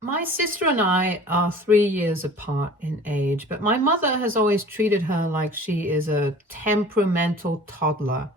My sister and I are 3 years apart in age, but my mother has always treated her like she is a temperamental toddler.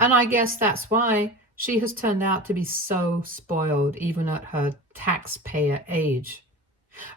And I guess that's why she has turned out to be so spoiled, even at her taxpayer age.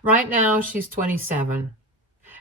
Right now, she's 27,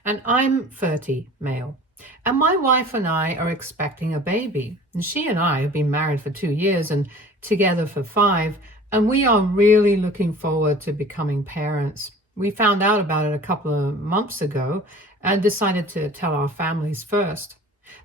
and I'm 30, male. And my wife and I are expecting a baby. And she and I have been married for 2 years and together for 5, and we are really looking forward to becoming parents. We found out about it a couple of months ago and decided to tell our families first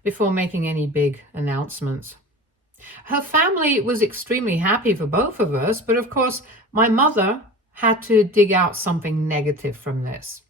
before making any big announcements. Her family was extremely happy for both of us, but of course, my mother had to dig out something negative from this.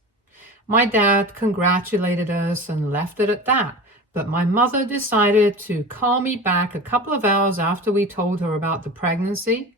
My dad congratulated us and left it at that. But my mother decided to call me back a couple of hours after we told her about the pregnancy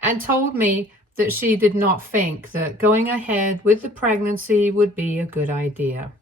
and told me that she did not think that going ahead with the pregnancy would be a good idea.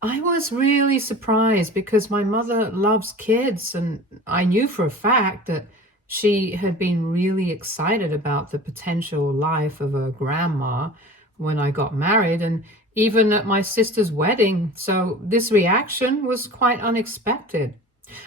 I was really surprised because my mother loves kids, and I knew for a fact that she had been really excited about the potential life of a grandma when I got married and even at my sister's wedding. So this reaction was quite unexpected.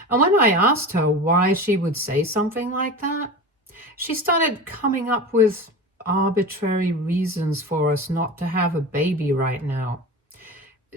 And when I asked her why she would say something like that, she started coming up with arbitrary reasons for us not to have a baby right now.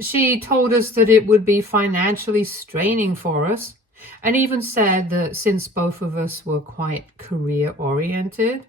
She told us that it would be financially straining for us, and even said that since both of us were quite career oriented,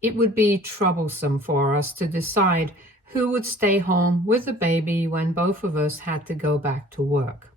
it would be troublesome for us to decide who would stay home with the baby when both of us had to go back to work.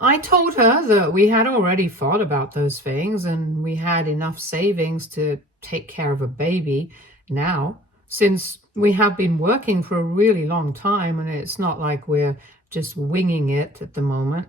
I told her that we had already thought about those things and we had enough savings to take care of a baby now, since we have been working for a really long time and it's not like we're just winging it at the moment.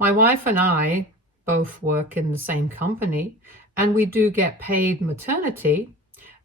My wife and I both work in the same company, and we do get paid maternity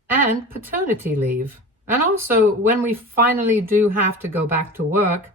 and paternity leave. And also, when we finally do have to go back to work,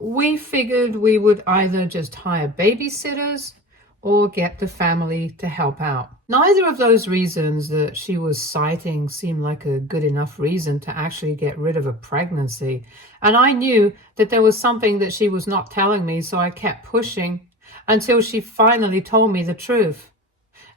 we figured we would either just hire babysitters or get the family to help out. Neither of those reasons that she was citing seemed like a good enough reason to actually get rid of a pregnancy. And I knew that there was something that she was not telling me, so I kept pushing until she finally told me the truth.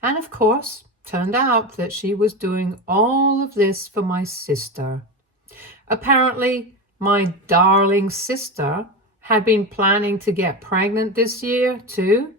And of course, turned out that she was doing all of this for my sister. Apparently, my darling sister had been planning to get pregnant this year too,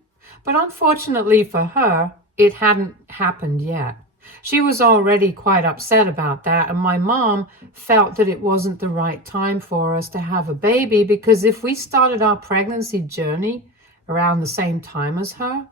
but unfortunately for her, it hadn't happened yet. She was already quite upset about that, and my mom felt that it wasn't the right time for us to have a baby because if we started our pregnancy journey around the same time as her,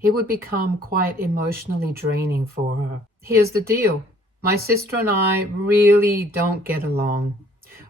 it would become quite emotionally draining for her. Here's the deal. My sister and I really don't get along.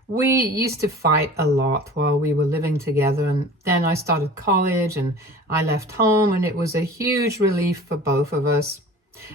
We used to fight a lot while we were living together, and then I started college and I left home, and it was a huge relief for both of us.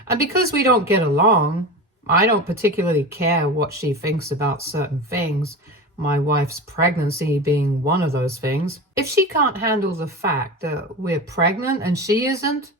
And because we don't get along, I don't particularly care what she thinks about certain things, my wife's pregnancy being one of those things. If she can't handle the fact that we're pregnant and she isn't,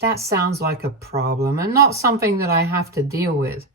that sounds like a problem and not something that I have to deal with.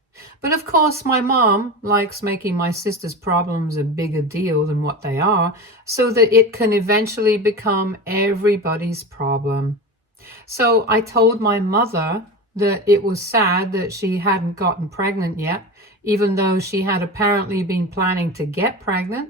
But of course, my mom likes making my sister's problems a bigger deal than what they are, so that it can eventually become everybody's problem. So I told my mother that it was sad that she hadn't gotten pregnant yet, even though she had apparently been planning to get pregnant.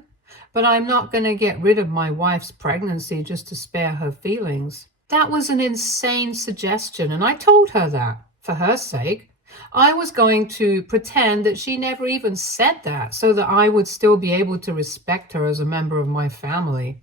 But I'm not going to get rid of my wife's pregnancy just to spare her feelings. That was an insane suggestion, and I told her that, for her sake. I was going to pretend that she never even said that so that I would still be able to respect her as a member of my family.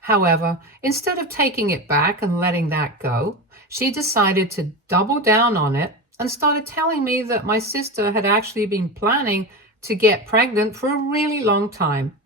However, instead of taking it back and letting that go, she decided to double down on it and started telling me that my sister had actually been planning to get pregnant for a really long time.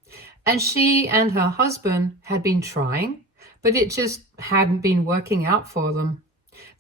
And she and her husband had been trying, but it just hadn't been working out for them.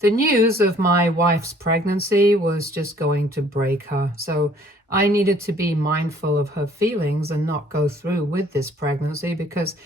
The news of my wife's pregnancy was just going to break her, so I needed to be mindful of her feelings and not go through with this pregnancy because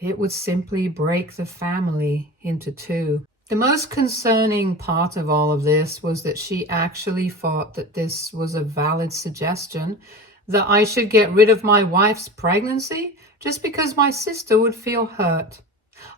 it would simply break the family into two. The most concerning part of all of this was that she actually thought that this was a valid suggestion, that I should get rid of my wife's pregnancy just because my sister would feel hurt.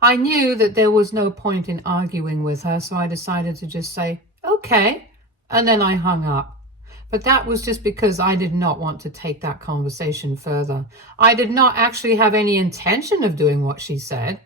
I knew that there was no point in arguing with her, so I decided to just say, okay, and then I hung up. But that was just because I did not want to take that conversation further. I did not actually have any intention of doing what she said.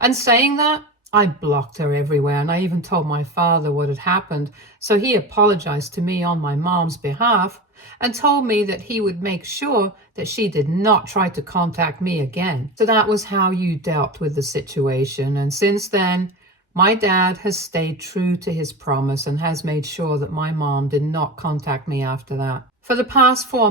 And saying that, I blocked her everywhere, and I even told my father what had happened, so he apologized to me on my mom's behalf and told me that he would make sure that she did not try to contact me again. So that was how you dealt with the situation, and since then, my dad has stayed true to his promise and has made sure that my mom did not contact me after that. For the past 4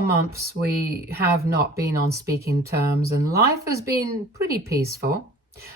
months, we have not been on speaking terms, and life has been pretty peaceful.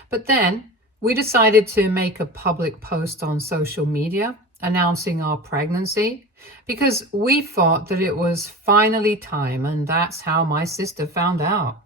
But then we decided to make a public post on social media announcing our pregnancy because we thought that it was finally time, and that's how my sister found out.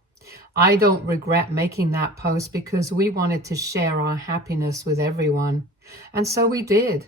I don't regret making that post because we wanted to share our happiness with everyone, and so we did.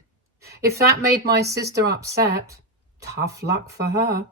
If that made my sister upset, tough luck for her.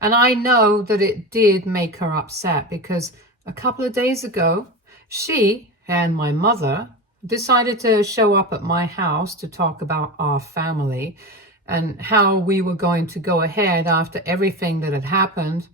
And I know that it did make her upset because a couple of days ago, she and my mother decided to show up at my house to talk about our family and how we were going to go ahead after everything that had happened.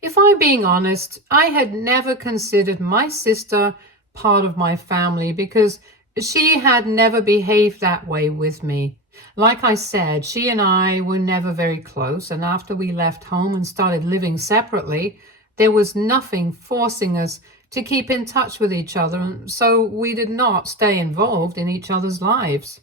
If I'm being honest, I had never considered my sister part of my family because she had never behaved that way with me. Like I said, she and I were never very close, and after we left home and started living separately, there was nothing forcing us to keep in touch with each other, and so we did not stay involved in each other's lives.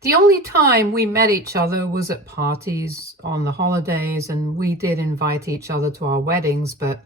The only time we met each other was at parties on the holidays, and we did invite each other to our weddings, but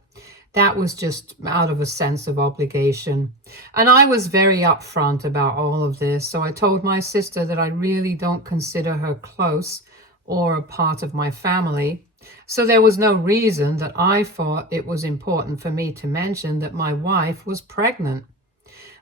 that was just out of a sense of obligation. And I was very upfront about all of this, so I told my sister that I really don't consider her close or a part of my family. So there was no reason that I thought it was important for me to mention that my wife was pregnant.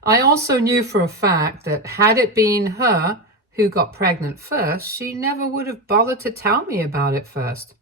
I also knew for a fact that had it been her who got pregnant first, she never would have bothered to tell me about it first.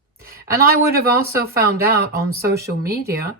And I would have also found out on social media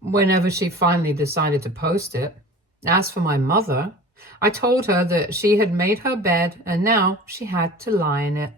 whenever she finally decided to post it. As for my mother, I told her that she had made her bed and now she had to lie in it.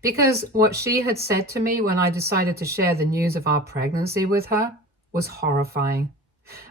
Because what she had said to me when I decided to share the news of our pregnancy with her was horrifying.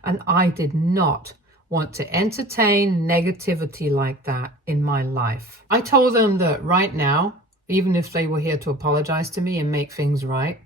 And I did not want to entertain negativity like that in my life. I told them that right now, even if they were here to apologize to me and make things right,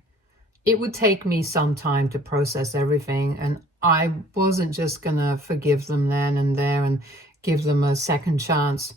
it would take me some time to process everything, and I wasn't just gonna forgive them then and there and give them a second chance.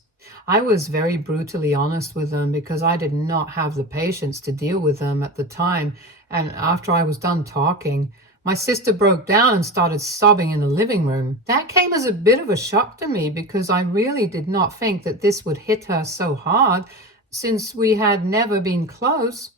I was very brutally honest with them because I did not have the patience to deal with them at the time, and after I was done talking, my sister broke down and started sobbing in the living room. That came as a bit of a shock to me because I really did not think that this would hit her so hard since we had never been close.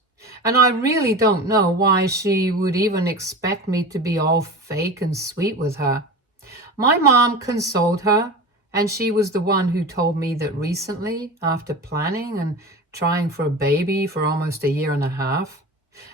And I really don't know why she would even expect me to be all fake and sweet with her. My mom consoled her, and she was the one who told me that recently, after planning and trying for a baby for almost a year and a half,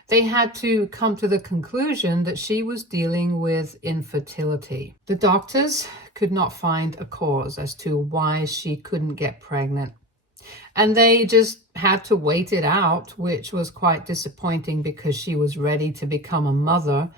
they had to come to the conclusion that she was dealing with infertility. The doctors could not find a cause as to why she couldn't get pregnant. And they just had to wait it out, which was quite disappointing because she was ready to become a mother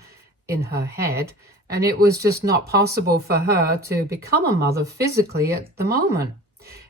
in her head. And it was just not possible for her to become a mother physically at the moment.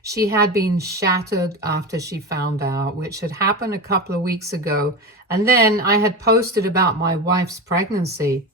She had been shattered after she found out, which had happened a couple of weeks ago. And then I had posted about my wife's pregnancy.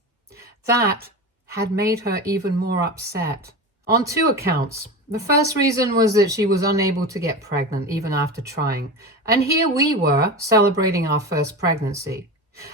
That had made her even more upset on two accounts. The first reason was that she was unable to get pregnant even after trying. And here we were celebrating our first pregnancy.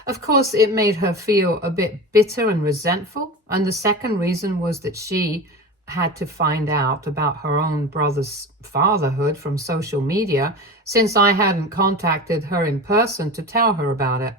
Of course, it made her feel a bit bitter and resentful. And the second reason was that she had to find out about her own brother's fatherhood from social media since I hadn't contacted her in person to tell her about it.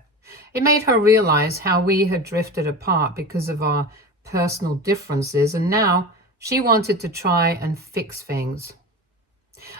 It made her realize how we had drifted apart because of our personal differences, and now she wanted to try and fix things.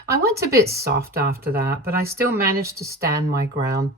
I went a bit soft after that, but I still managed to stand my ground.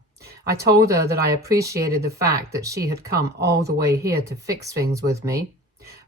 I told her that I appreciated the fact that she had come all the way here to fix things with me,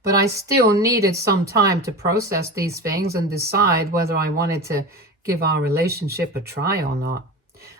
but I still needed some time to process these things and decide whether I wanted to give our relationship a try or not.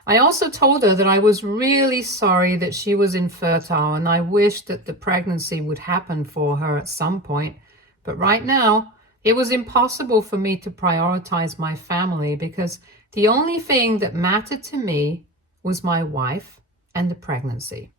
I also told her that I was really sorry that she was infertile and I wished that the pregnancy would happen for her at some point. But right now, it was impossible for me to prioritize my family because the only thing that mattered to me was my wife and the pregnancy.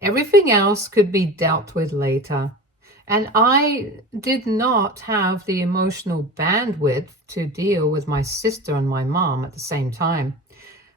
Everything else could be dealt with later. And I did not have the emotional bandwidth to deal with my sister and my mom at the same time.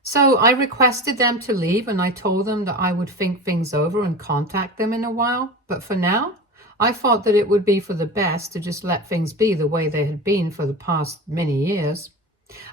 So I requested them to leave and I told them that I would think things over and contact them in a while. But for now, I thought that it would be for the best to just let things be the way they had been for the past many years.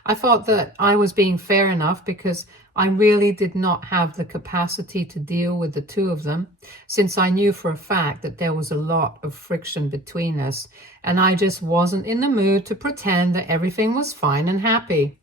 I thought that I was being fair enough because I really did not have the capacity to deal with the two of them, since I knew for a fact that there was a lot of friction between us, and I just wasn't in the mood to pretend that everything was fine and happy.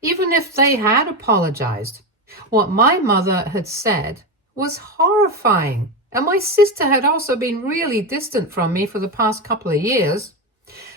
Even if they had apologized, what my mother had said was horrifying, and my sister had also been really distant from me for the past couple of years.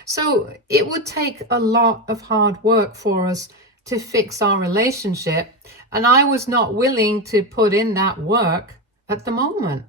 So it would take a lot of hard work for us to fix our relationship, and I was not willing to put in that work at the moment,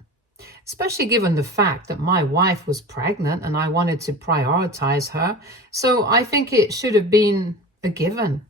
especially given the fact that my wife was pregnant and I wanted to prioritize her. So I think it should have been a given.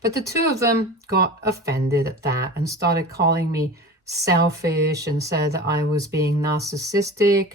But the two of them got offended at that and started calling me selfish and said that I was being narcissistic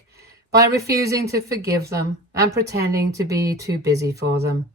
by refusing to forgive them and pretending to be too busy for them.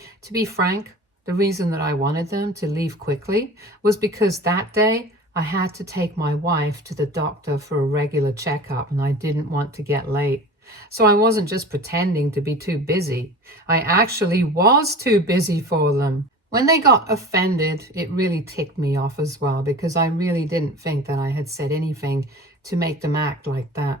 To be frank, the reason that I wanted them to leave quickly was because that day I had to take my wife to the doctor for a regular checkup and I didn't want to get late. So I wasn't just pretending to be too busy. I actually was too busy for them. When they got offended, it really ticked me off as well because I really didn't think that I had said anything to make them act like that.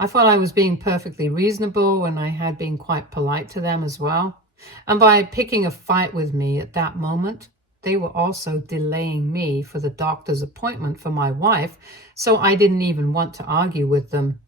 I thought I was being perfectly reasonable and I had been quite polite to them as well. And by picking a fight with me at that moment, they were also delaying me for the doctor's appointment for my wife, so I didn't even want to argue with them.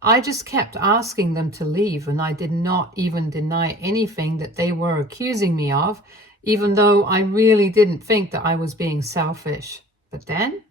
I just kept asking them to leave, and I did not even deny anything that they were accusing me of, even though I really didn't think that I was being selfish. But then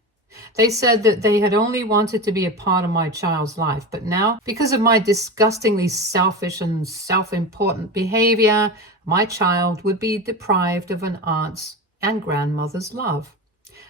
they said that they had only wanted to be a part of my child's life, but now, because of my disgustingly selfish and self-important behavior, my child would be deprived of an aunt's and grandmother's love.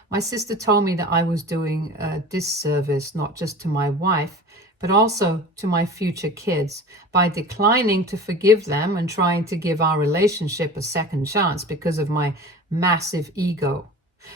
My sister told me that I was doing a disservice not just to my wife, but also to my future kids by declining to forgive them and trying to give our relationship a second chance because of my massive ego.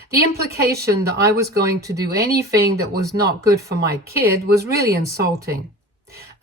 The implication that I was going to do anything that was not good for my kid was really insulting.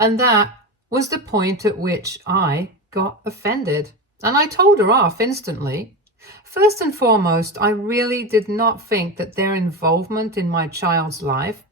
And that was the point at which I got offended. And I told her off instantly. First and foremost, I really did not think that their involvement in my child's life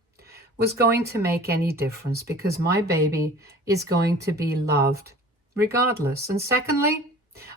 was going to make any difference because my baby is going to be loved regardless. And secondly,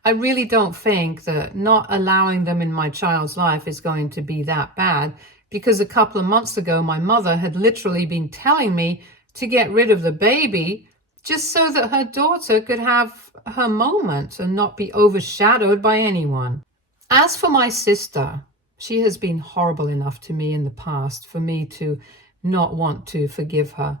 I really don't think that not allowing them in my child's life is going to be that bad because a couple of months ago, my mother had literally been telling me to get rid of the baby just so that her daughter could have her moment and not be overshadowed by anyone. As for my sister, she has been horrible enough to me in the past for me to not want to forgive her.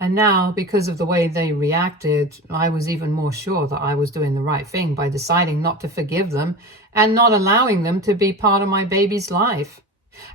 And now, because of the way they reacted, I was even more sure that I was doing the right thing by deciding not to forgive them and not allowing them to be part of my baby's life.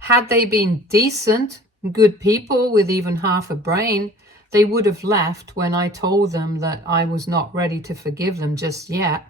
Had they been decent, good people with even half a brain, they would have left when I told them that I was not ready to forgive them just yet,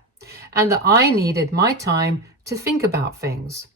and that I needed my time to think about things.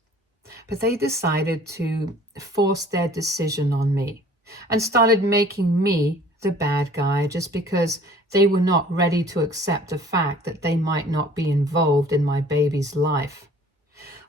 But they decided to force their decision on me and started making me the bad guy just because they were not ready to accept the fact that they might not be involved in my baby's life,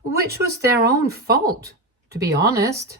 which was their own fault, to be honest.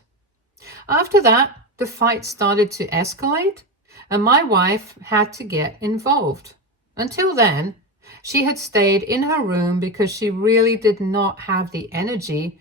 After that, the fight started to escalate and my wife had to get involved. Until then, she had stayed in her room because she really did not have the energy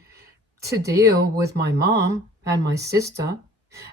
to deal with my mom and my sister.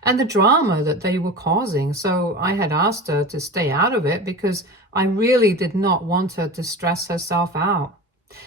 and the drama that they were causing. So I had asked her to stay out of it because I really did not want her to stress herself out.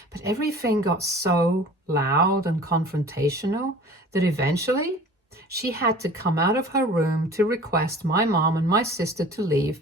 But everything got so loud and confrontational that eventually she had to come out of her room to request my mom and my sister to leave.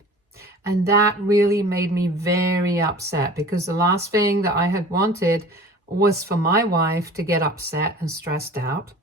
And that really made me very upset because the last thing that I had wanted was for my wife to get upset and stressed out.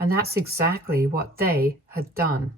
And that's exactly what they had done.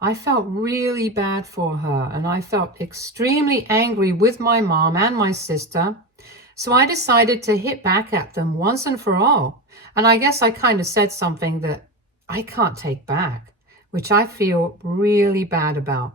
I felt really bad for her, and I felt extremely angry with my mom and my sister. So I decided to hit back at them once and for all. And I guess I kind of said something that I can't take back, which I feel really bad about.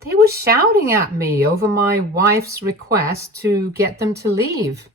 They were shouting at me over my wife's request to get them to leave,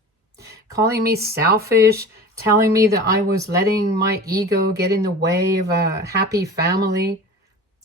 calling me selfish, telling me that I was letting my ego get in the way of a happy family,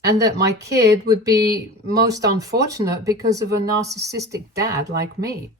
and that my kid would be most unfortunate because of a narcissistic dad like me.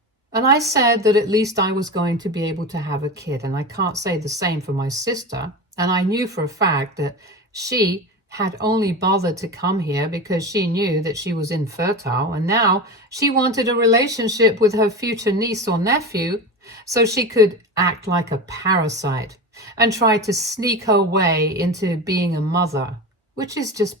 And I said that at least I was going to be able to have a kid, and I can't say the same for my sister. And I knew for a fact that she had only bothered to come here because she knew that she was infertile, and now she wanted a relationship with her future niece or nephew so she could act like a parasite and try to sneak her way into being a mother, which is just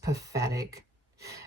pathetic.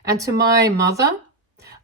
And to my mother,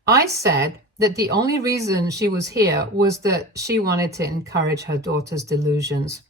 I said that the only reason she was here was that she wanted to encourage her daughter's delusions.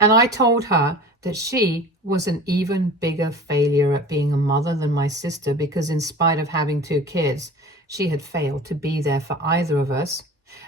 And I told her that she was an even bigger failure at being a mother than my sister because in spite of having two kids, she had failed to be there for either of us.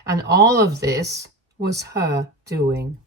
And all of this was her doing.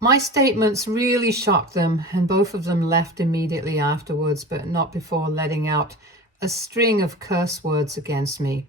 My statements really shocked them, and both of them left immediately afterwards, but not before letting out a string of curse words against me.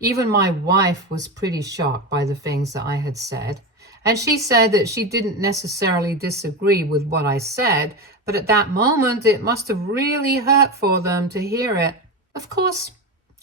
Even my wife was pretty shocked by the things that I had said, and she said that she didn't necessarily disagree with what I said, but at that moment it must have really hurt for them to hear it. Of course,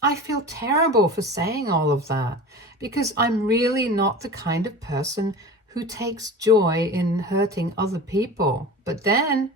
I feel terrible for saying all of that, because I'm really not the kind of person who takes joy in hurting other people. But then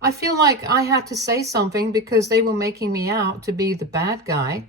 I feel like I had to say something because they were making me out to be the bad guy,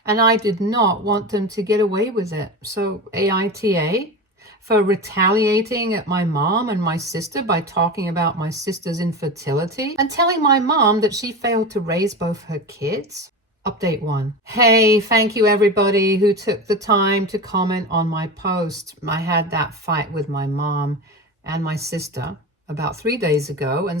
and I did not want them to get away with it. So AITA for retaliating at my mom and my sister by talking about my sister's infertility and telling my mom that she failed to raise both her kids. Update 1. Hey, thank you everybody who took the time to comment on my post. I had that fight with my mom and my sister about 3 days ago, and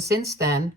since then,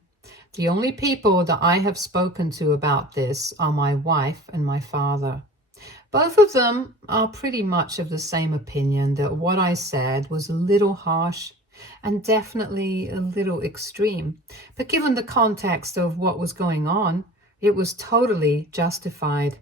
the only people that I have spoken to about this are my wife and my father. Both of them are pretty much of the same opinion that what I said was a little harsh and definitely a little extreme. But given the context of what was going on, it was totally justified.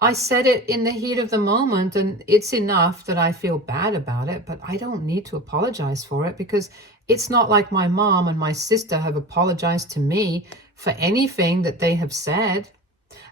I said it in the heat of the moment, and it's enough that I feel bad about it, but I don't need to apologize for it because it's not like my mom and my sister have apologized to me for anything that they have said.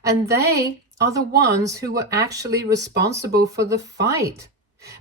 And they are the ones who were actually responsible for the fight.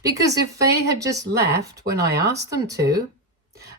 Because if they had just left when I asked them to,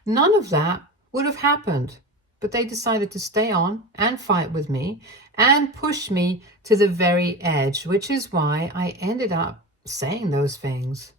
none of that would have happened. But they decided to stay on and fight with me and push me to the very edge, which is why I ended up saying those things.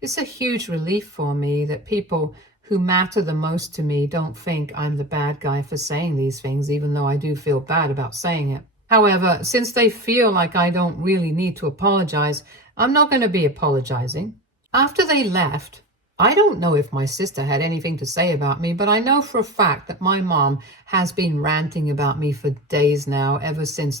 It's a huge relief for me that people who matter the most to me don't think I'm the bad guy for saying these things, even though I do feel bad about saying it. However, since they feel like I don't really need to apologize, I'm not going to be apologizing. After they left, I don't know if my sister had anything to say about me, but I know for a fact that my mom has been ranting about me for days now, ever since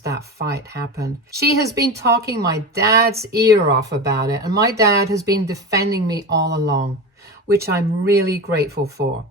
that fight happened. She has been talking my dad's ear off about it, and my dad has been defending me all along, which I'm really grateful for.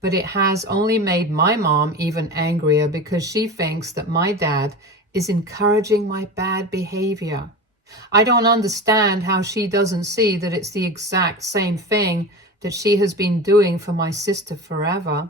But it has only made my mom even angrier because she thinks that my dad is encouraging my bad behavior. I don't understand how she doesn't see that it's the exact same thing that she has been doing for my sister forever,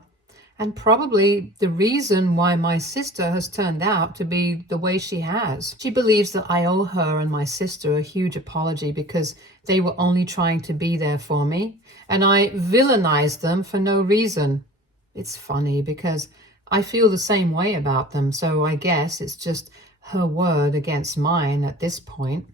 and probably the reason why my sister has turned out to be the way she has. She believes that I owe her and my sister a huge apology because they were only trying to be there for me, and I villainized them for no reason. It's funny because I feel the same way about them, so I guess it's just her word against mine at this point.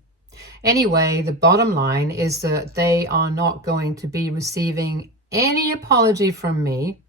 Anyway, the bottom line is that they are not going to be receiving any apology from me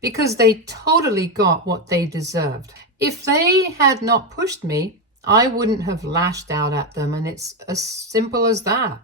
because they totally got what they deserved. If they had not pushed me, I wouldn't have lashed out at them, and it's as simple as that.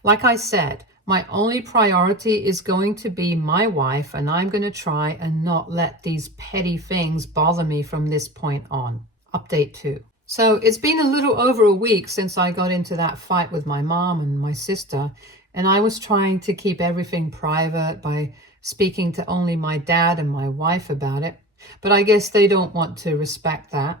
Like I said, my only priority is going to be my wife, and I'm going to try and not let these petty things bother me from this point on. Update 2. So it's been a little over a week since I got into that fight with my mom and my sister, and I was trying to keep everything private by speaking to only my dad and my wife about it. But I guess they don't want to respect that.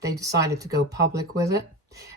They decided to go public with it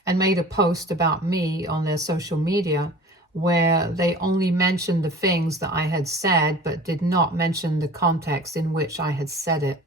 and made a post about me on their social media where they only mentioned the things that I had said but did not mention the context in which I had said it.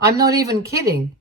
I'm not even kidding.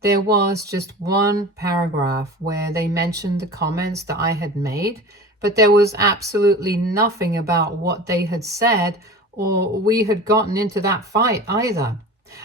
There was just one paragraph where they mentioned the comments that I had made, but there was absolutely nothing about what they had said or we had gotten into that fight either.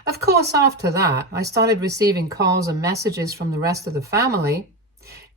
Of course, after that, I started receiving calls and messages from the rest of the family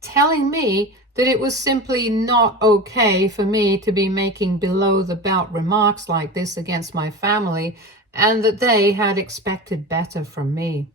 telling me that it was simply not okay for me to be making below-the-belt remarks like this against my family, and that they had expected better from me.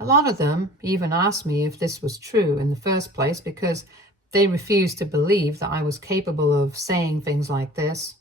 A lot of them even asked me if this was true in the first place because they refused to believe that I was capable of saying things like this.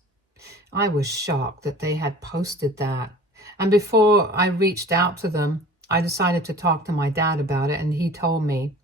I was shocked that they had posted that. And before I reached out to them, I decided to talk to my dad about it, and he told me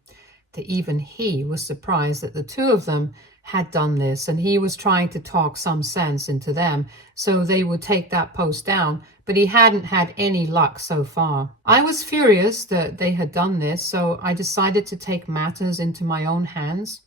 that even he was surprised that the two of them had done this, and he was trying to talk some sense into them so they would take that post down, but he hadn't had any luck so far. I was furious that they had done this, so I decided to take matters into my own hands.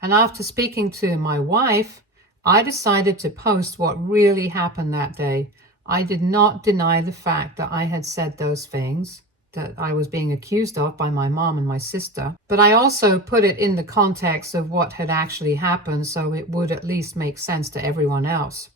And after speaking to my wife, I decided to post what really happened that day. I did not deny the fact that I had said those things that I was being accused of by my mom and my sister, but I also put it in the context of what had actually happened so it would at least make sense to everyone else.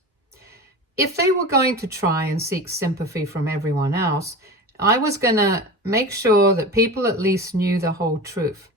If they were going to try and seek sympathy from everyone else, I was going to make sure that people at least knew the whole truth.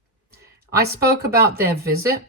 I spoke about their visit.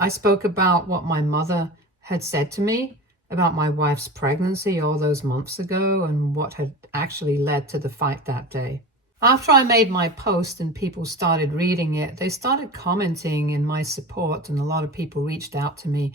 I spoke about what my mother had said to me about my wife's pregnancy all those months ago and what had actually led to the fight that day. After I made my post and people started reading it, they started commenting in my support, and a lot of people reached out to me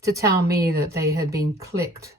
to tell me that they had been clicked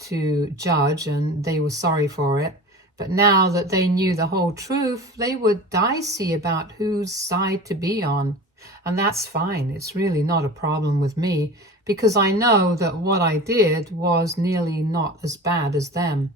to judge and they were sorry for it. But now that they knew the whole truth, they were dicey about whose side to be on. And that's fine. It's really not a problem with me because I know that what I did was nearly not as bad as them.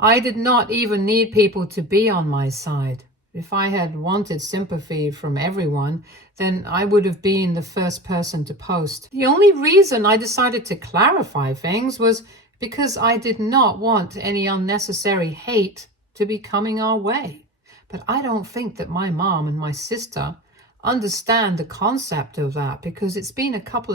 I did not even need people to be on my side. If I had wanted sympathy from everyone, then I would have been the first person to post. The only reason I decided to clarify things was because I did not want any unnecessary hate to be coming our way. But I don't think that my mom and my sister understand the concept of that because it's been a couple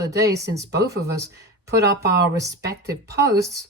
of days since both of us put up our respective posts,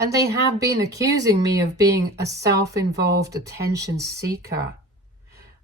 and they have been accusing me of being a self-involved attention seeker,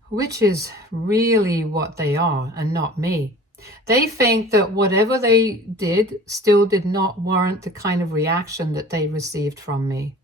which is really what they are and not me. They think that whatever they did still did not warrant the kind of reaction that they received from me.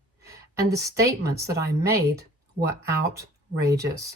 And the statements that I made were outrageous,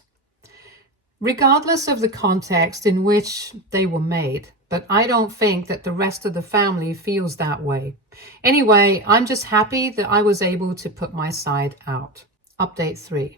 regardless of the context in which they were made. But I don't think that the rest of the family feels that way. Anyway, I'm just happy that I was able to put my side out. Update 3.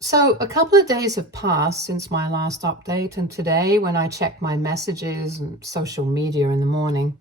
So a couple of days have passed since my last update, and today when I checked my messages and social media in the morning,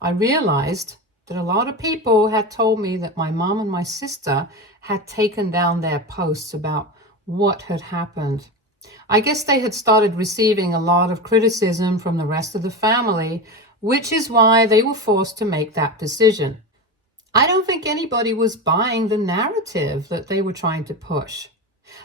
I realized that a lot of people had told me that my mom and my sister had taken down their posts about what had happened. I guess they had started receiving a lot of criticism from the rest of the family, which is why they were forced to make that decision. I don't think anybody was buying the narrative that they were trying to push,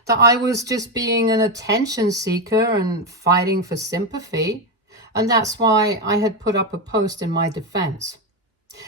that I was just being an attention seeker and fighting for sympathy, and that's why I had put up a post in my defense.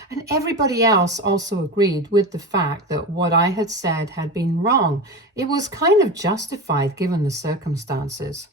And everybody else also agreed with the fact that what I had said had been wrong. It was kind of justified given the circumstances.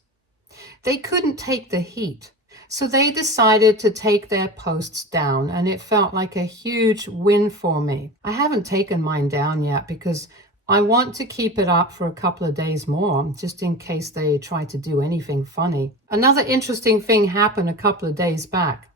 They couldn't take the heat, so they decided to take their posts down, and it felt like a huge win for me. I haven't taken mine down yet because I want to keep it up for a couple of days more, just in case they try to do anything funny. Another interesting thing happened a couple of days back.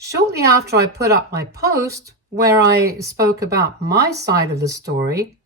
Shortly after I put up my post, where I spoke about my side of the story,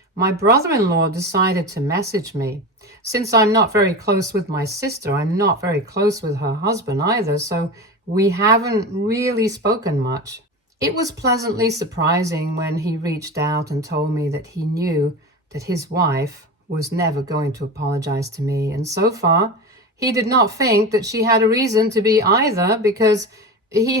my brother-in-law decided to message me. Since I'm not very close with my sister, I'm not very close with her husband either, so we haven't really spoken much. It was pleasantly surprising when he reached out and told me that he knew that his wife was never going to apologize to me, and so far, he did not think that she had a reason to be either, because he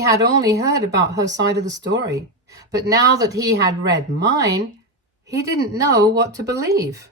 had only heard about her side of the story. But now that he had read mine, he didn't know what to believe.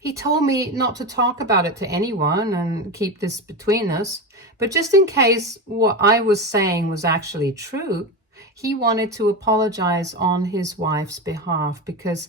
He told me not to talk about it to anyone and keep this between us, but just in case what I was saying was actually true, he wanted to apologize on his wife's behalf, because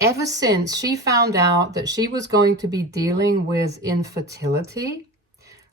ever since she found out that she was going to be dealing with infertility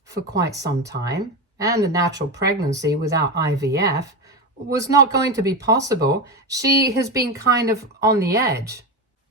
for quite some time, and a natural pregnancy without IVF was not going to be possible, she has been kind of on the edge.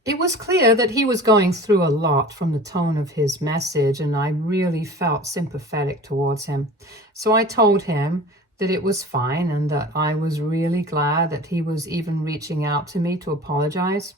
It was clear that he was going through a lot from the tone of his message, and I really felt sympathetic towards him. So I told him that it was fine and that I was really glad that he was even reaching out to me to apologize.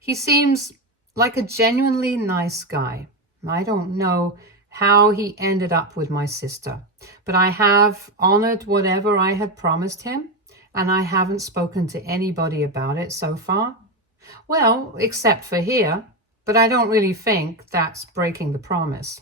He seems like a genuinely nice guy. I don't know how he ended up with my sister, but I have honored whatever I had promised him, and I haven't spoken to anybody about it so far. Well, except for here, but I don't really think that's breaking the promise.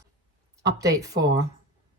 Update 4.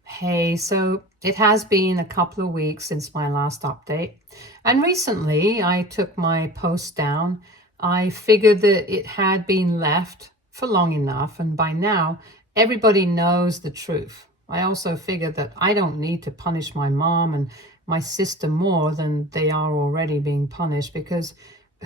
Hey, so it has been a couple of weeks since my last update, and recently I took my post down. I figured that it had been left for long enough, and by now everybody knows the truth. I also figured that I don't need to punish my mom and my sister more than they are already being punished, because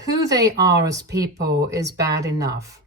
who they are as people is bad enough.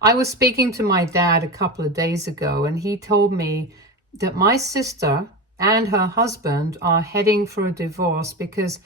I was speaking to my dad a couple of days ago, and he told me that my sister and her husband are heading for a divorce because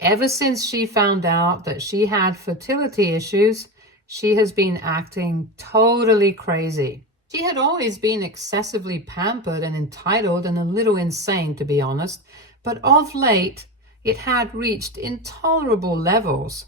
ever since she found out that she had fertility issues, she has been acting totally crazy. She had always been excessively pampered and entitled and a little insane, to be honest, but of late it had reached intolerable levels.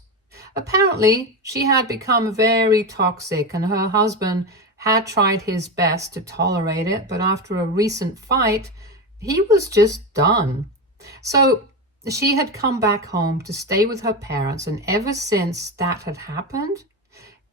Apparently, she had become very toxic, and her husband had tried his best to tolerate it, but after a recent fight, he was just done. So she had come back home to stay with her parents, and ever since that had happened,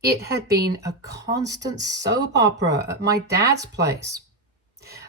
it had been a constant soap opera at my dad's place.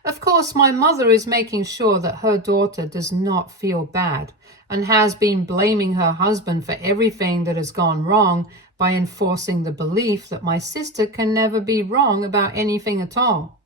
Of course, my mother is making sure that her daughter does not feel bad, and has been blaming her husband for everything that has gone wrong by enforcing the belief that my sister can never be wrong about anything at all.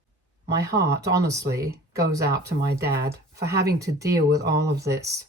My heart, honestly, goes out to my dad for having to deal with all of this.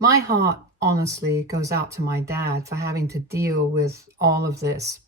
My heart, honestly, goes out to my dad for having to deal with all of this.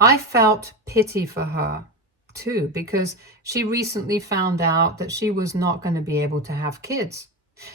I felt pity for her, too, because she recently found out that she was not going to be able to have kids.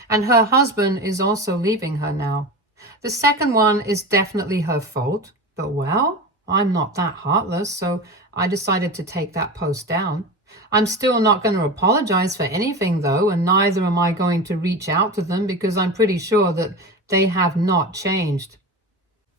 And her husband is also leaving her now. The second one is definitely her fault, but well, I'm not that heartless, so I decided to take that post down. I'm still not going to apologize for anything, though, and neither am I going to reach out to them because I'm pretty sure that they have not changed.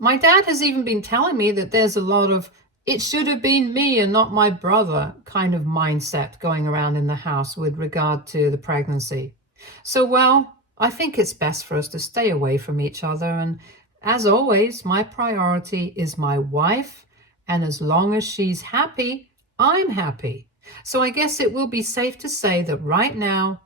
My dad has even been telling me that there's a lot of "it should have been me and not my brother" kind of mindset going around in the house with regard to the pregnancy. So, well, I think it's best for us to stay away from each other, and as always, my priority is my wife, and as long as she's happy, I'm happy. So I guess it will be safe to say that right now,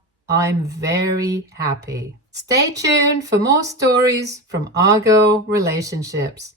I'm very happy. Stay tuned for more stories from Argo Relationships.